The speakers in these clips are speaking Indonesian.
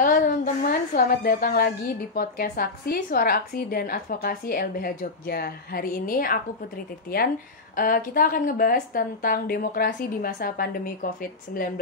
Halo teman-teman, selamat datang lagi di podcast Saksi, Suara Aksi dan Advokasi LBH Jogja. Hari ini aku Putri Titian. Kita akan ngebahas tentang demokrasi di masa pandemi COVID-19.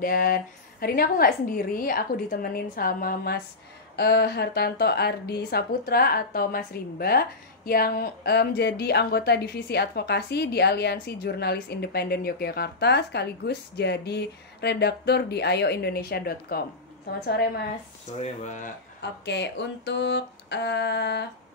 Dan hari ini aku nggak sendiri, aku ditemenin sama Mas Hartanto Ardi Saputra atau Mas Rimba yang menjadi anggota divisi advokasi di Aliansi Jurnalis Independen Yogyakarta sekaligus jadi redaktur di ayoindonesia.com. Selamat sore Mas. Sore Mbak. Oke, untuk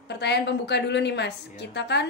pertanyaan pembuka dulu nih Mas. Kita kan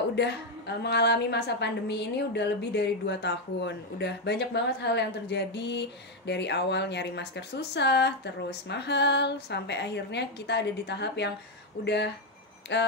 udah mengalami masa pandemi ini udah lebih dari 2 tahun. Udah banyak banget hal yang terjadi. Dari awal nyari masker susah, terus mahal, sampai akhirnya kita ada di tahap yang udah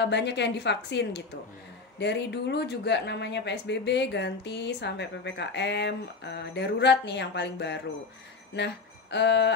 banyak yang divaksin gitu. Dari dulu juga namanya PSBB ganti sampai PPKM darurat nih yang paling baru. Nah,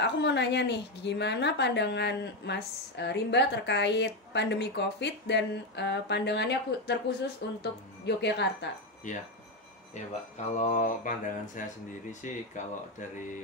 aku mau nanya nih, gimana pandangan Mas Rimba terkait pandemi COVID dan pandangannya terkhusus untuk Yogyakarta? Iya, ya Mbak. Kalau pandangan saya sendiri sih, kalau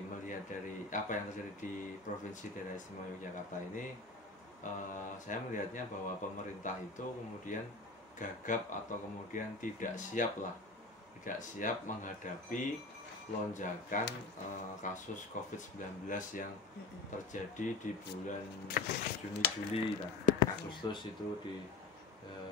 melihat dari apa yang terjadi di Provinsi Daerah Istimewa Yogyakarta ini, saya melihatnya bahwa pemerintah itu kemudian gagap atau kemudian tidak siap menghadapi lonjakan kasus COVID-19 yang terjadi di bulan Juni-Juli, Agustus itu di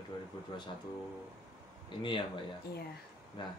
2021 ini ya Mbak ya. Iya. Nah,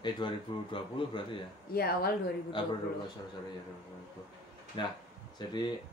2020 berarti ya? Iya, awal 2020. Sorry ya 2020. Nah, jadi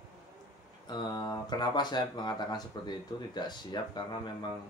kenapa saya mengatakan seperti itu tidak siap, karena memang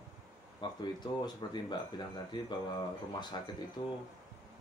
waktu itu seperti Mbak bilang tadi bahwa rumah sakit itu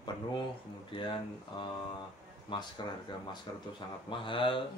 penuh, kemudian harga masker itu sangat mahal,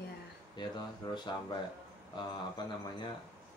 ya toh, terus sampai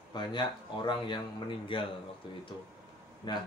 banyak orang yang meninggal waktu itu. Nah,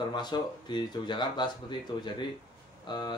termasuk di Yogyakarta seperti itu. Jadi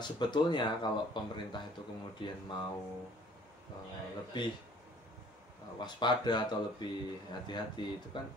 sebetulnya kalau pemerintah itu kemudian mau lebih waspada atau lebih hati-hati, itu kan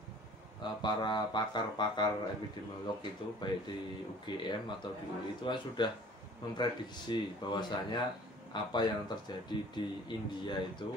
para pakar-pakar epidemiolog itu baik di UGM atau di UI itu kan sudah memprediksi bahwasanya apa yang terjadi di India itu,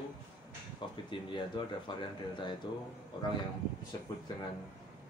COVID India itu, ada varian Delta itu, orang yang disebut dengan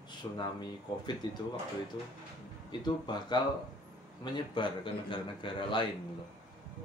tsunami COVID itu waktu itu bakal menyebar ke negara-negara lain loh,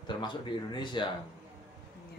termasuk di Indonesia.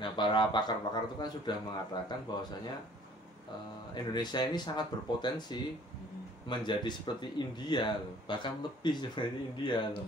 Nah, para pakar-pakar itu kan sudah mengatakan bahwasanya Indonesia ini sangat berpotensi menjadi seperti India loh, bahkan lebih seperti India loh.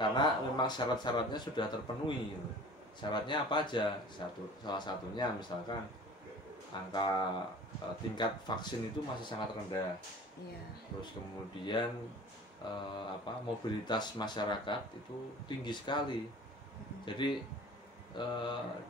Karena memang syarat-syaratnya sudah terpenuhi loh. Syaratnya apa aja? Salah satunya misalkan angka tingkat vaksin itu masih sangat rendah. Terus kemudian mobilitas masyarakat itu tinggi sekali. Jadi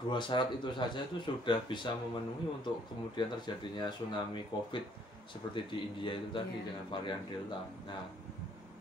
dua syarat itu saja itu sudah bisa memenuhi untuk kemudian terjadinya tsunami COVID seperti di India itu tadi dengan varian Delta. Nah,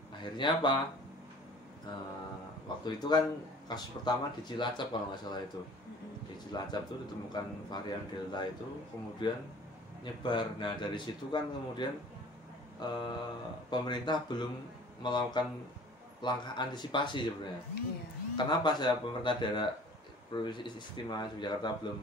akhirnya apa? Waktu itu kan kasus pertama di Cilacap kalau nggak salah itu. Di Cilacap itu ditemukan varian Delta itu, kemudian nyebar. Nah, dari situ kan kemudian pemerintah belum melakukan langkah antisipasi sebenarnya. Kenapa pemerintah daerah Provinsi Istimewa Yogyakarta belum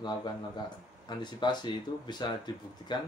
melakukan langkah antisipasi? Itu bisa dibuktikan.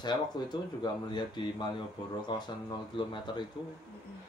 Saya waktu itu juga melihat di Malioboro, kawasan 0 km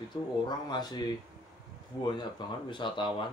itu orang masih banyak banget wisatawan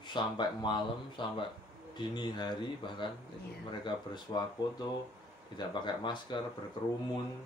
sampai malam, sampai dini hari bahkan itu mereka bersuah foto tidak pakai masker, berkerumun.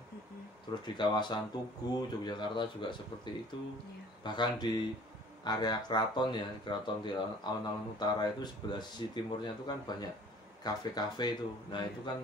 Terus di kawasan Tugu Yogyakarta juga seperti itu. Bahkan di area keraton ya, keraton di alun-alun utara itu sebelah sisi timurnya itu kan banyak kafe-kafe itu. Nah, itu kan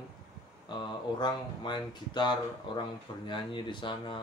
orang main gitar, orang bernyanyi di sana,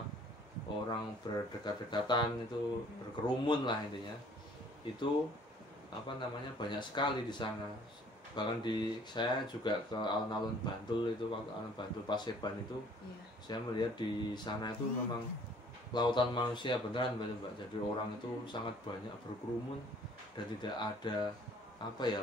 orang berdekat-dekatan itu, berkerumun lah intinya. Itu banyak sekali di sana. Bahkan saya juga ke alun-alun Bantul itu, alun Bantul Paseban itu, saya melihat di sana itu memang lautan manusia beneran Mbak. Jadi orang itu sangat banyak berkerumun dan tidak ada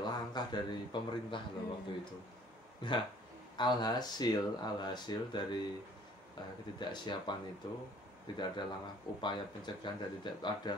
langkah dari pemerintah loh waktu itu. Nah, alhasil dari ketidaksiapan itu, tidak ada langkah upaya pencegahan dan tidak ada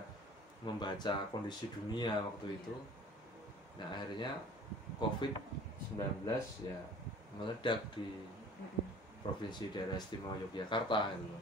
membaca kondisi dunia waktu itu. Nah, akhirnya COVID-19 ya meledak di provinsi daerah istimewa Yogyakarta gitu.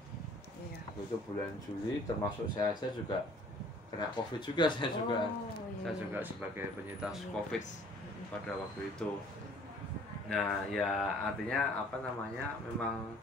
Iya. Itu bulan Juli, termasuk saya juga kena COVID juga, saya juga sebagai penyintas COVID pada waktu itu. Nah ya artinya apa namanya, memang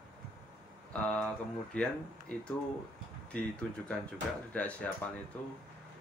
kemudian itu ditunjukkan juga ketidaksiapan itu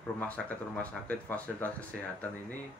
rumah sakit fasilitas kesehatan ini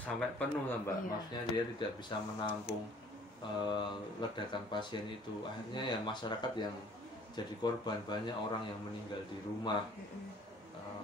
sampai penuh lah Mbak. Maksudnya dia tidak bisa menampung ledakan pasien itu. Akhirnya ya masyarakat yang jadi korban, banyak orang yang meninggal di rumah.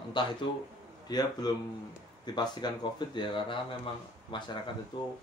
Entah itu dia belum dipastikan COVID ya, karena memang masyarakat itu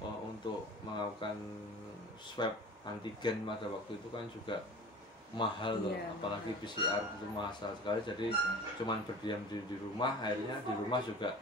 untuk melakukan swab antigen pada waktu itu kan juga mahal loh, apalagi PCR itu mahal sekali. Jadi cuman berdiam di rumah, akhirnya di rumah juga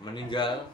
meninggal.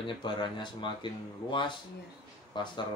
Penyebarannya semakin luas, klaster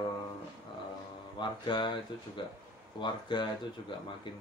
warga itu juga makin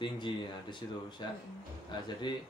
tinggi ya di situ. Jadi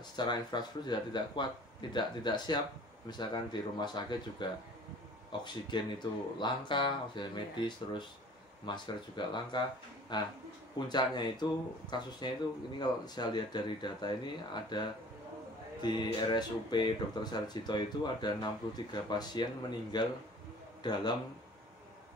secara infrastruktur juga tidak kuat, tidak siap. Misalkan di rumah sakit juga oksigen itu langka, oksigen medis, terus masker juga langka. Nah puncaknya itu, kasusnya itu, ini kalau saya lihat dari data ini, ada di RSUP Dr. Sarjito itu ada 63 pasien meninggal dalam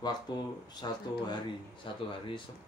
waktu satu hari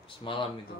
semalam itu.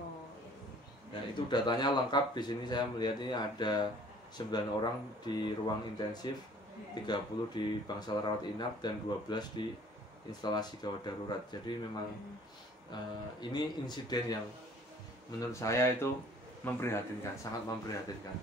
Nah itu datanya lengkap. Di sini saya melihat ini ada 9 orang di ruang intensif, 30 di bangsal rawat inap, dan 12 di instalasi gawat darurat. Jadi memang ini insiden yang menurut saya itu memprihatinkan, sangat memprihatinkan.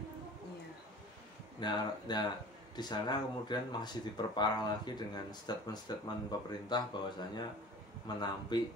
Nah di sana kemudian masih diperparah lagi dengan statement-statement pemerintah bahwasanya menampik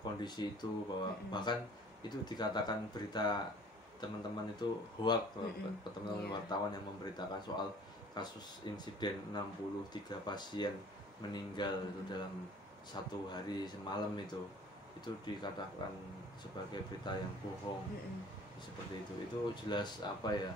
kondisi itu, bahwa bahkan itu dikatakan berita teman-teman itu hoax, teman-teman wartawan yang memberitakan soal kasus insiden 63 pasien meninggal itu dalam satu hari semalam, itu dikatakan sebagai berita yang bohong. Seperti itu jelas apa ya,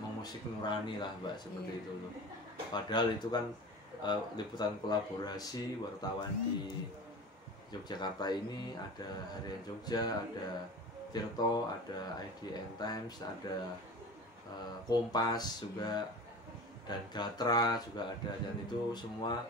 mengusik nurani lah Mbak, seperti itu loh. Padahal itu kan liputan kolaborasi wartawan di Yogyakarta ini, ada Harian Jogja, ada Tirto, ada IDN Times, ada Kompas juga, dan Gatra juga ada, dan itu semua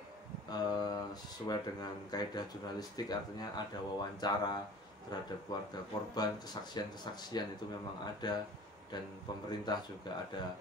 sesuai dengan kaidah jurnalistik, artinya ada wawancara terhadap keluarga korban, kesaksian itu memang ada, dan pemerintah juga ada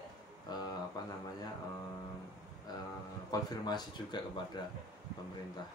konfirmasi juga kepada pemerintah.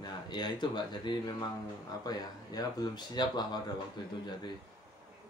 Nah ya itu Mbak, jadi memang apa ya belum siap lah pada waktu itu. Jadi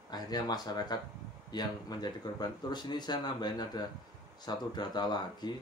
akhirnya masyarakat yang menjadi korban. Terus ini saya nambahin ada satu data lagi.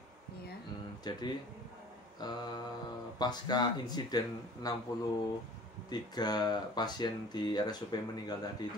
Jadi pasca insiden 63 pasien di RSUP meninggal tadi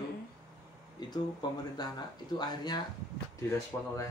itu pemerintah itu akhirnya direspon oleh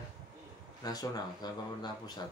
nasional, oleh pemerintah pusat.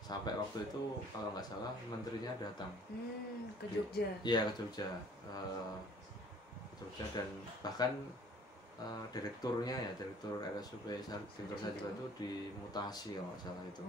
Sampai waktu itu kalau nggak salah menterinya datang ke Jogja. Iya, ke Jogja. Dan bahkan direktur RSUP Dr. Sarjito itu dimutasi kalau nggak salah itu.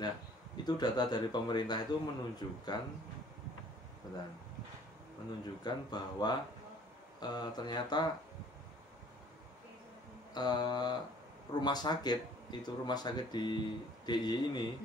Nah itu data dari pemerintah itu menunjukkan bahwa ternyata rumah sakit di DIY ini,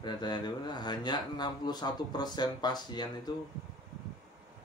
datanya itu hanya 61% pasien itu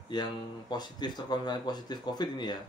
yang terkonfirmasi positif COVID ini ya,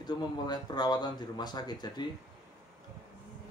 itu memulai perawatan di rumah sakit. Jadi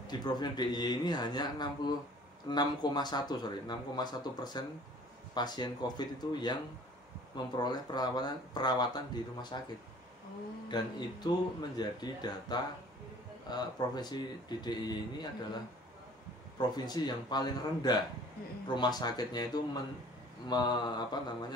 di provinsi DIY ini hanya 6,1% pasien COVID itu yang memperoleh perawatan di rumah sakit. Dan itu menjadi data provinsi di DIY ini adalah provinsi yang paling rendah rumah sakitnya itu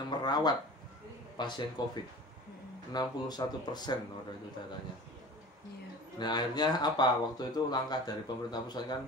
merawat pasien COVID. 61% waktu itu datanya. Nah akhirnya waktu itu langkah dari pemerintah pusat kan,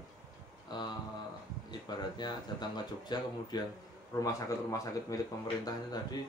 ibaratnya datang ke Jogja, kemudian rumah sakit milik pemerintah ini tadi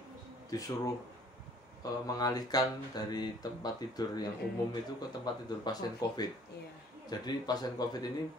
disuruh mengalihkan dari tempat tidur yang umum itu ke tempat tidur pasien COVID. jadi pasien COVID ini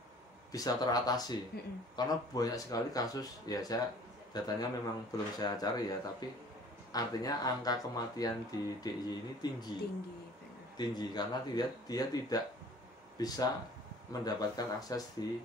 bisa teratasi. Karena banyak sekali kasus, ya saya datanya memang belum saya cari ya, tapi artinya angka kematian di DIY ini tinggi karena dia tidak bisa mendapatkan akses di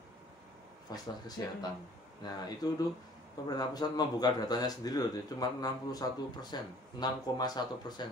fasilitas kesehatan. Nah itu tuh pemerintah pusat membuka datanya sendiri loh, cuma 61%, 6,1%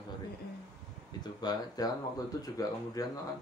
sorry. Itu dan waktu itu juga kemudian kan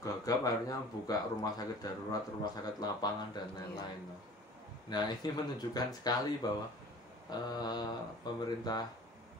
gagap akhirnya buka rumah sakit darurat, rumah sakit lapangan dan lain-lain. Nah ini menunjukkan sekali bahwa pemerintah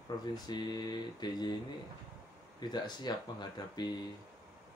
provinsi DIY ini tidak siap menghadapi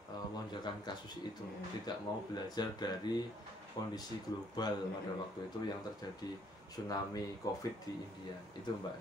lonjakan kasus itu, tidak mau belajar dari kondisi global pada waktu itu yang terjadi tsunami COVID di India. Itu Mbak.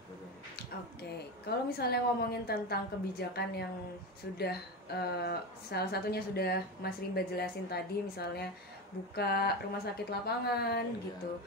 Oke, kalau misalnya ngomongin tentang kebijakan yang sudah salah satunya sudah Mas Rimba jelasin tadi, misalnya buka rumah sakit lapangan gitu.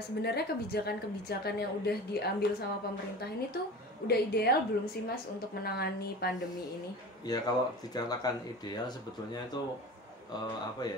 Sebenarnya kebijakan-kebijakan yang udah diambil sama pemerintah ini tuh udah ideal belum sih Mas untuk menangani pandemi ini? Ya kalau dikatakan ideal sebetulnya itu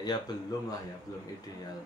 ya belum lah ya, belum ideal.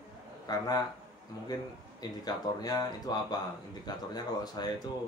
Karena mungkin indikatornya itu apa? Indikatornya kalau saya itu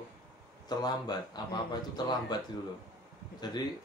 terlambat, apa-apa itu terlambat dulu loh. Jadi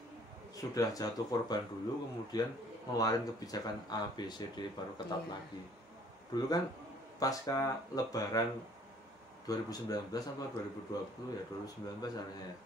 sudah jatuh korban dulu, kemudian ngeluarin kebijakan A, B, C, D baru ketat lagi. Dulu kan pasca Lebaran 2019 atau 2020 ya, 2019 artinya ya.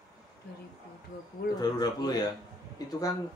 2020 ya. Itu kan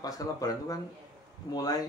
pasca Lebaran itu kan mulai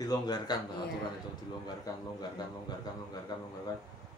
dilonggarkan aturan itu, dilonggarkan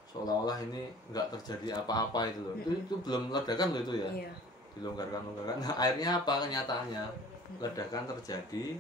seolah-olah ini nggak terjadi apa-apa itu loh. Itu belum ledakan loh itu ya. Dilonggarkan. Nah, akhirnya apa kenyataannya? Ledakan terjadi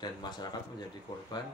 dan masyarakat menjadi korban.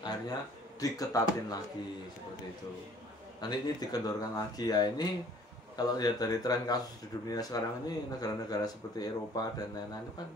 Akhirnya diketatin lagi seperti itu. Nanti ini dikendorkan lagi ya. Ini kalau lihat dari tren kasus di dunia sekarang ini, negara-negara seperti Eropa dan lain-lain itu kan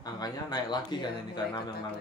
angkanya naik lagi kan ini karena memang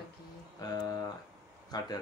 kadar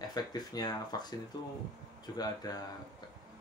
efektifnya vaksin itu juga ada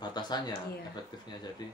batasannya efektifnya. Jadi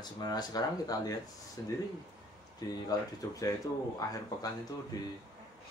sebenarnya sekarang kita lihat sendiri kalau di Jogja itu akhir pekan itu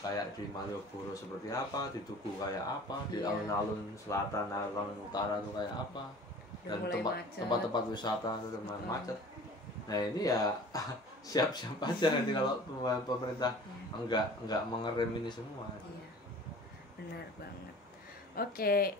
kayak di Malioboro seperti apa, di Tugu kayak apa, di alun-alun selatan, alun utara itu kayak apa, dan tempat-tempat wisata itu macet. Nah ini ya siap-siap aja nanti kalau pemerintah enggak mengerem ini semua. Iya, benar banget. Oke,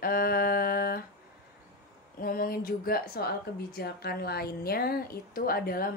ngomongin juga soal kebijakan lainnya itu adalah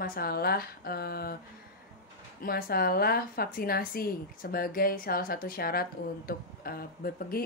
masalah vaksinasi sebagai salah satu syarat untuk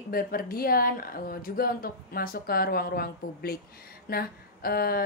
berpergian, juga untuk masuk ke ruang-ruang publik. Nah,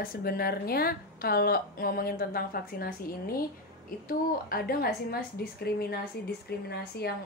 sebenarnya kalau ngomongin tentang vaksinasi ini itu ada nggak sih Mas diskriminasi yang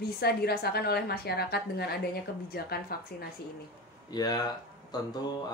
bisa dirasakan oleh masyarakat dengan adanya kebijakan vaksinasi ini? Ya tentu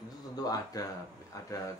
itu tentu ada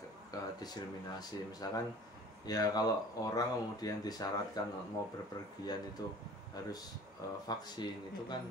diskriminasi. Misalkan ya kalau orang kemudian disyaratkan mau berpergian itu harus vaksin itu kan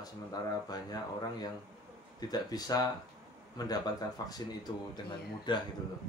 sementara banyak orang yang tidak bisa mendapatkan vaksin itu dengan mudah gitu loh.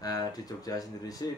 Nah di Jogja sendiri sih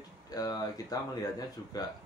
kita melihatnya juga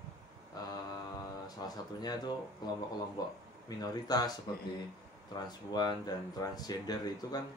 salah satunya itu kelompok-kelompok minoritas seperti transpuan dan transgender itu kan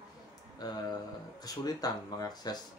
kesulitan mengakses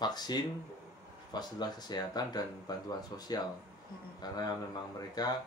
vaksin, fasilitas kesehatan dan bantuan sosial karena memang mereka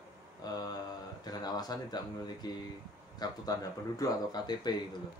dengan alasan tidak memiliki kartu tanda penduduk atau KTP gitu loh.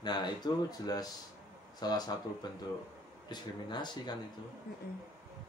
Nah itu jelas salah satu bentuk diskriminasi kan itu,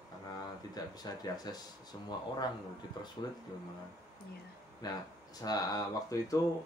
karena tidak bisa diakses semua orang loh, dipersulit loh malah. Nah waktu itu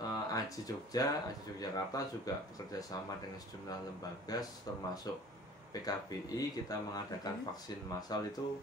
AJI Yogyakarta juga bekerja sama dengan sejumlah lembaga termasuk PKBI. Kita mengadakan vaksin massal itu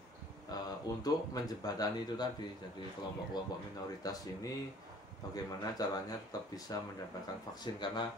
untuk menjembatani itu tadi. Jadi kelompok-kelompok minoritas ini bagaimana caranya tetap bisa mendapatkan vaksin karena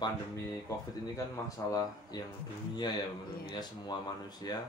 pandemi COVID ini kan masalah yang dunia ya, dunia semua manusia.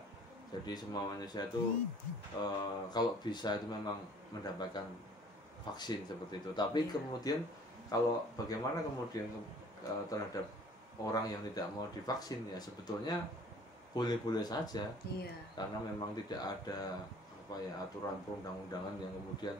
Jadi semua manusia itu kalau bisa itu memang mendapatkan vaksin seperti itu. Tapi kemudian kalau bagaimana kemudian terhadap orang yang tidak mau divaksin ya sebetulnya boleh-boleh saja. Karena memang tidak ada apa ya aturan perundang-undangan yang kemudian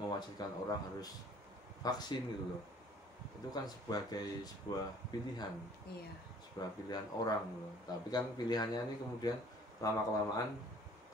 mewajibkan orang harus vaksin gitu loh. Itu kan sebuah pilihan, sebuah pilihan orang loh. Tapi kan pilihannya ini kemudian lama-kelamaan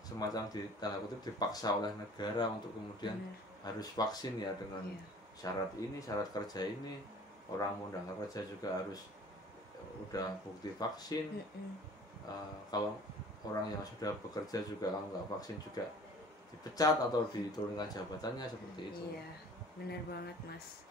semacam tanda kutip dipaksa oleh negara untuk kemudian harus vaksin ya, dengan syarat ini, syarat kerja ini, orang mau undang kerja juga harus udah bukti vaksin. Kalau orang yang sudah bekerja juga kalau nggak vaksin juga dipecat atau diturunkan jabatannya, seperti itu. Iya, benar banget Mas.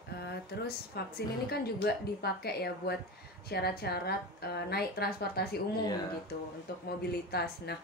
Terus vaksin ini kan juga dipakai ya buat syarat-syarat naik transportasi umum gitu untuk mobilitas. Nah,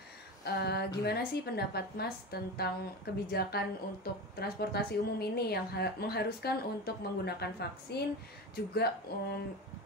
gimana sih pendapat Mas tentang kebijakan untuk transportasi umum ini yang mengharuskan untuk menggunakan vaksin juga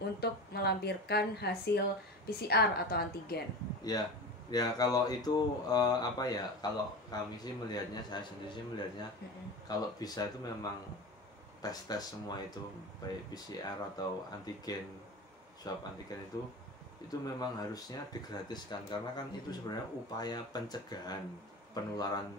untuk melampirkan hasil PCR atau antigen? Ya, ya kalau itu apa ya, kalau kami sih melihatnya, saya sendiri sih melihatnya kalau bisa itu memang tes semua itu, baik PCR atau antigen, swab antigen itu memang harusnya digratiskan, karena kan itu sebenarnya upaya pencegahan penularan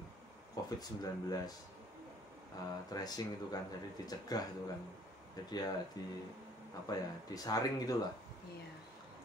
COVID-19. Tracing itu kan, jadi dicegah itu kan, jadi ya disaring gitulah.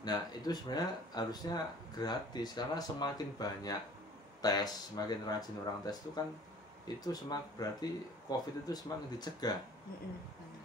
Nah itu sebenarnya harusnya gratis, karena semakin banyak tes, semakin rajin orang tes itu kan, itu berarti COVID itu semakin dicegah.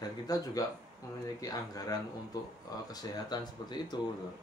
Dan kita juga memiliki anggaran untuk kesehatan seperti itu loh.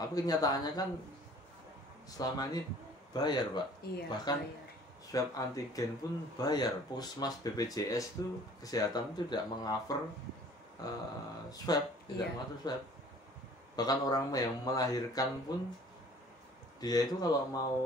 Tapi kenyataannya kan selama ini bayar Pak. Bahkan bayar. Swab antigen pun bayar. Puskesmas BPJS itu kesehatan itu tidak meng-cover swab, tidak mengatur swab. Bahkan orang yang melahirkan pun dia itu kalau mau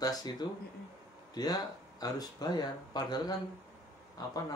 tes itu dia harus bayar. Padahal kan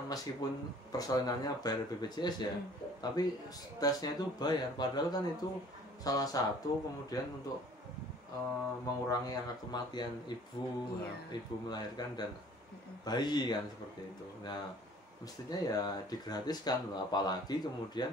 meskipun persalinannya bayar BPJS ya, tapi tesnya itu bayar. Padahal kan itu salah satu kemudian untuk mengurangi angka kematian ibu melahirkan dan bayi kan, seperti itu. Nah mestinya ya digratiskan loh, apalagi kemudian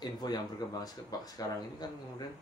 info yang berkembang sekarang ini kan kemudian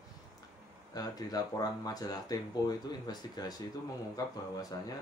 di laporan majalah Tempo itu, investigasi itu mengungkap bahwasanya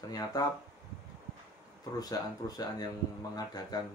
ternyata perusahaan-perusahaan yang mengadakan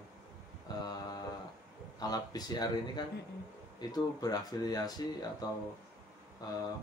alat PCR ini kan itu berafiliasi atau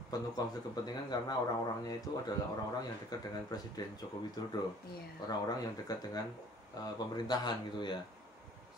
penuh konflik kepentingan, karena orang-orangnya itu adalah orang-orang yang dekat dengan Presiden Joko Widodo, orang-orang yang dekat dengan pemerintahan gitu ya,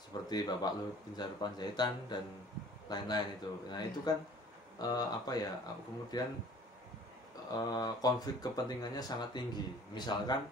seperti Bapak Luhut Binsar Panjaitan dan lain-lain itu. Nah itu kan kemudian konflik kepentingannya sangat tinggi. Misalkan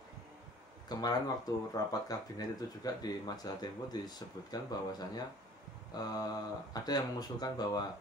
kemarin waktu rapat kabinet itu juga di majalah Tempo disebutkan bahwasanya ada yang mengusulkan bahwa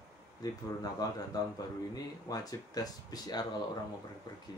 libur Natal dan Tahun Baru ini wajib tes PCR kalau orang mau pergi-pergi.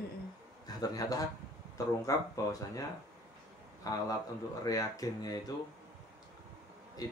Nah ternyata terungkap bahwasanya alat untuk reagennya itu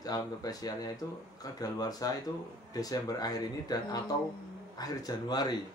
untuk PCR-nya itu kadaluarsa itu Desember akhir ini dan atau akhir Januari.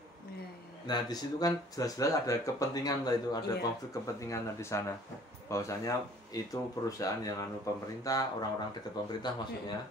Nah di situ kan jelas-jelas ada kepentingan lah, itu ada konflik kepentingan di sana, bahwasanya itu perusahaan yang pemerintah, orang-orang dekat pemerintah maksudnya,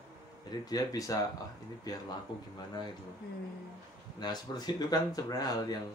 jadi dia bisa ini biar laku gimana gitu. Nah seperti itu kan sebenarnya hal yang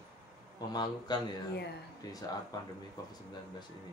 memalukan ya di saat pandemi COVID-19 ini.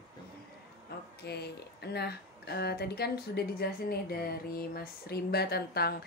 Oke, nah tadi kan sudah dijelasin nih dari Mas Rimba tentang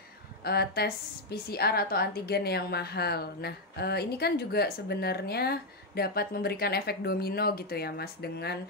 tes PCR atau antigen yang mahal. Nah, ini kan juga sebenarnya dapat memberikan efek domino gitu ya Mas, dengan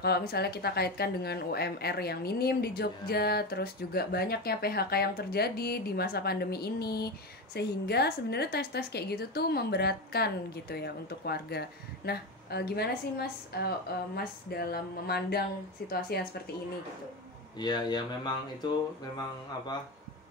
kalau misalnya kita kaitkan dengan UMR yang minim di Jogja, terus juga banyaknya PHK yang terjadi di masa pandemi ini, sehingga sebenarnya tes-tes kayak gitu tuh memberatkan gitu ya untuk warga. Nah, gimana sih Mas Mas dalam memandang situasi yang seperti ini gitu? Iya, ya memang itu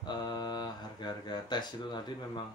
harga-harga tes itu tadi memang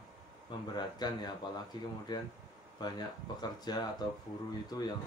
memberatkan ya, apalagi kemudian banyak pekerja atau buruh itu yang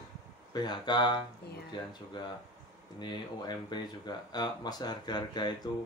PHK, kemudian juga ini UMP juga, masa harga-harga itu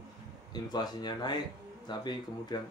inflasinya naik, tapi kemudian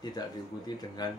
tidak diikuti dengan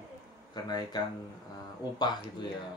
kenaikan upah gitu ya.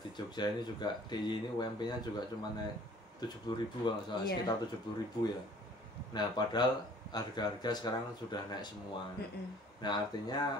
Di Jogja ini juga DIY ini UMP-nya juga cuma naik 70.000 kalau salah, sekitar 70.000 ya. Nah padahal harga-harga sekarang sudah naik semua. Nah artinya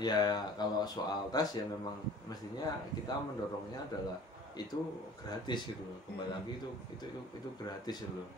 Ya kalau soal tes ya memang mestinya kita mendorongnya adalah itu gratis gitu loh. Kembali lagi itu gratis gitu loh.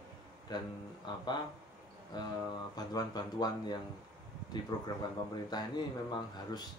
Dan bantuan-bantuan yang diprogramkan pemerintah ini memang harus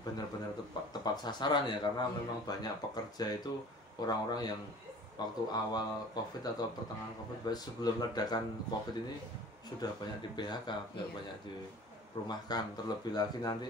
benar-benar tepat sasaran ya, karena memang banyak pekerja itu orang-orang yang waktu awal COVID atau pertengahan COVID, sebelum ledakan COVID ini sudah banyak di PHK, banyak dirumahkan. Terlebih lagi nanti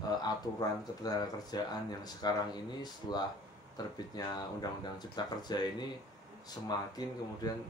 aturan ketenagakerjaan yang sekarang ini setelah terbitnya Undang-Undang Cipta Kerja ini semakin kemudian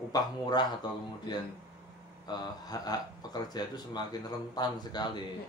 upah murah atau kemudian hak pekerja itu semakin rentan sekali,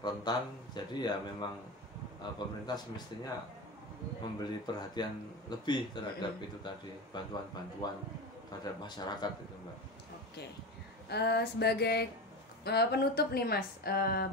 rentan. Jadi ya memang pemerintah semestinya memberi perhatian lebih terhadap itu tadi, bantuan-bantuan terhadap masyarakat itu, Mbak. Oke. Sebagai penutup nih Mas,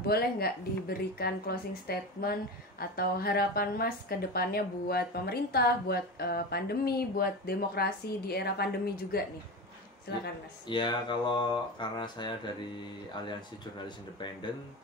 boleh nggak diberikan closing statement atau harapan Mas ke depannya buat pemerintah, buat pandemi, buat demokrasi di era pandemi juga nih? Silakan Mas. Ya karena saya dari Aliansi Jurnalis Independen,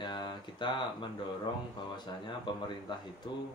ya kita mendorong bahwasanya pemerintah itu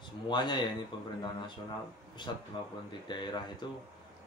semuanya ya, ini pemerintah nasional, pusat maupun di daerah itu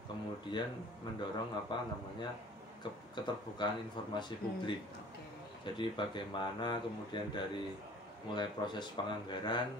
kemudian mendorong keterbukaan informasi publik. Jadi bagaimana kemudian dari mulai proses penganggaran,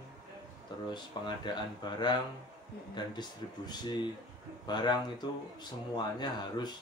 terus pengadaan barang dan distribusi barang itu semuanya harus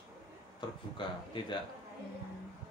terbuka, tidak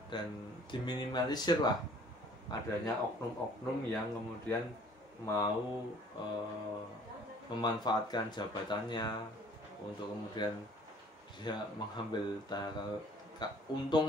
dan diminimalisir lah adanya oknum-oknum yang kemudian mau memanfaatkan jabatannya untuk kemudian dia mengambil untung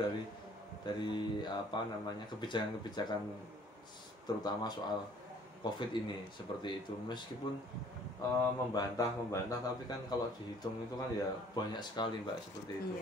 dari kebijakan-kebijakan terutama soal COVID ini seperti itu. Meskipun membantah tapi kan kalau dihitung itu kan ya banyak sekali Mbak seperti itu.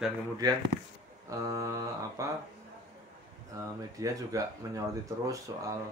Dan kemudian media juga menyoroti terus soal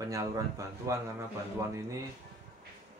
penyaluran bantuan, karena bantuan ini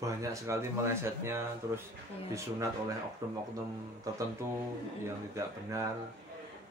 banyak sekali melesetnya, terus disunat oleh oknum-oknum tertentu yang tidak benar,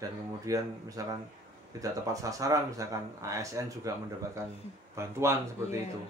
dan kemudian misalkan tidak tepat sasaran, misalkan ASN juga mendapatkan bantuan seperti itu.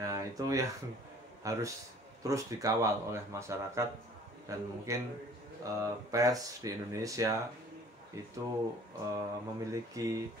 Nah itu yang harus terus dikawal oleh masyarakat, dan mungkin pers di Indonesia itu memiliki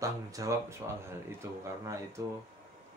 tanggung jawab soal hal itu, karena itu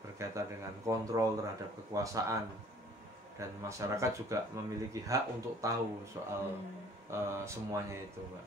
berkaitan dengan kontrol terhadap kekuasaan, dan masyarakat juga memiliki hak untuk tahu soal semuanya itu, Mbak.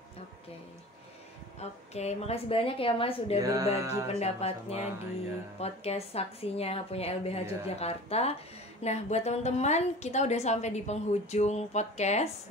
Oke, makasih banyak ya Mas sudah berbagi pendapatnya di podcast Saksinya punya LBH Yogyakarta. Nah, buat teman-teman, kita udah sampai di penghujung podcast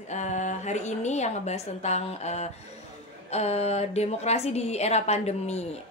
hari ini yang ngebahas tentang demokrasi di era pandemi.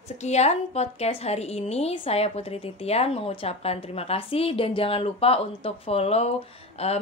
Sekian podcast hari ini. Saya Putri Titian mengucapkan terima kasih, dan jangan lupa untuk follow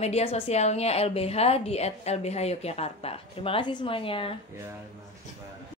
media sosialnya LBH di @LBH Yogyakarta. Terima kasih semuanya. Ya, terima kasih.